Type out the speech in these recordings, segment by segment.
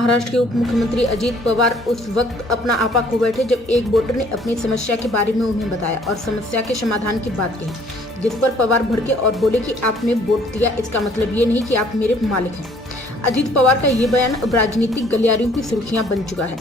महाराष्ट्र के उप मुख्यमंत्री अजीत पवार उस वक्त अपना आपा खो बैठे जब एक वोटर ने अपनी समस्या के बारे में उन्हें बताया और समस्या के समाधान की बात कही, जिस पर पवार भड़के और बोले कि आपने वोट दिया इसका मतलब ये नहीं कि आप मेरे मालिक हैं। अजीत पवार का ये बयान अब राजनीतिक गलियारियों की सुर्खियां बन चुका है।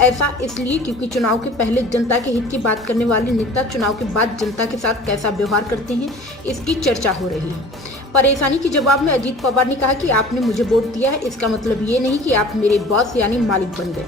ऐसा इसलिए क्योंकि चुनाव के पहले जनता के हित की बात करने वाले नेता चुनाव के बाद जनता के साथ कैसा व्यवहार करते हैं, इसकी चर्चा हो रही है। परेशानी के जवाब में अजीत पवार ने कहा कि आपने मुझे वोट दिया है इसका मतलब ये नहीं कि आप मेरे बॉस यानी मालिक बन गए।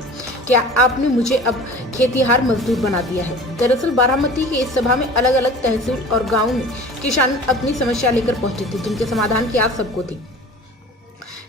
क्या आपने मुझे अब खेतीहार मजदूर बना दिया है। दरअसल बारामती की इस सभा में अलग अलग तहसील और गाँव में किसान अपनी समस्या लेकर पहुंचे थे, जिनके समाधान की आस सबको थी।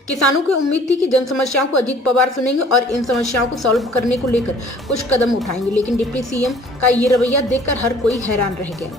किसानों की उम्मीद थी कि जन समस्याओं को अजीत पवार सुनेंगे और इन समस्याओं को सॉल्व करने को लेकर कुछ कदम उठाएंगे, लेकिन डिप्टी सीएम का ये रवैया देखकर हर कोई हैरान रह गया।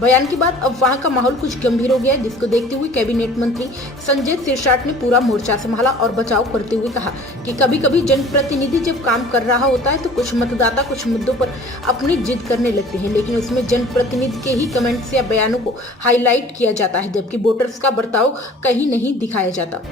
बयान के बाद अब वहां का माहौल कुछ गंभीर हो गया है, जिसको देखते हुए कैबिनेट मंत्री संजय सिरसाट ने पूरा मोर्चा संभाला और बचाव करते हुए कहा कि कभी कभी जनप्रतिनिधि जब काम कर रहा होता है तो कुछ मतदाता कुछ मुद्दों पर अपनी जिद करने लगते हैं, लेकिन उसमें जनप्रतिनिधि के ही कमेंट्स या बयानों को हाईलाइट किया जाता है, जबकि वोटर्स का बर्ताव कहीं नहीं दिखाया जाता।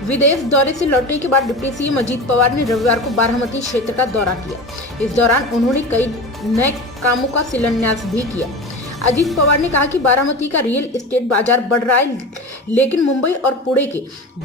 विदेश दौरे से लौटने के बाद डिप्टी सीएम अजीत पवार ने रविवार को बारामती क्षेत्र का दौरा किया। इस दौरान उन्होंने कई नए कामों का शिलान्यास भी किया। अजीत पवार ने कहा कि बारामती का रियल एस्टेट बाजार बढ़ रहा है, लेकिन मुंबई और पुणे के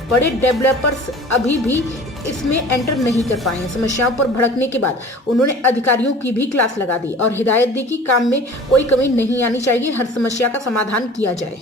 बड़े डेवलपर्स अभी भी इसमें एंटर नहीं कर पाए हैं। समस्याओं पर भड़कने के बाद उन्होंने अधिकारियों की भी क्लास लगा दी और हिदायत दी कि काम में कोई कमी नहीं आनी चाहिए, हर समस्या का समाधान किया जाए।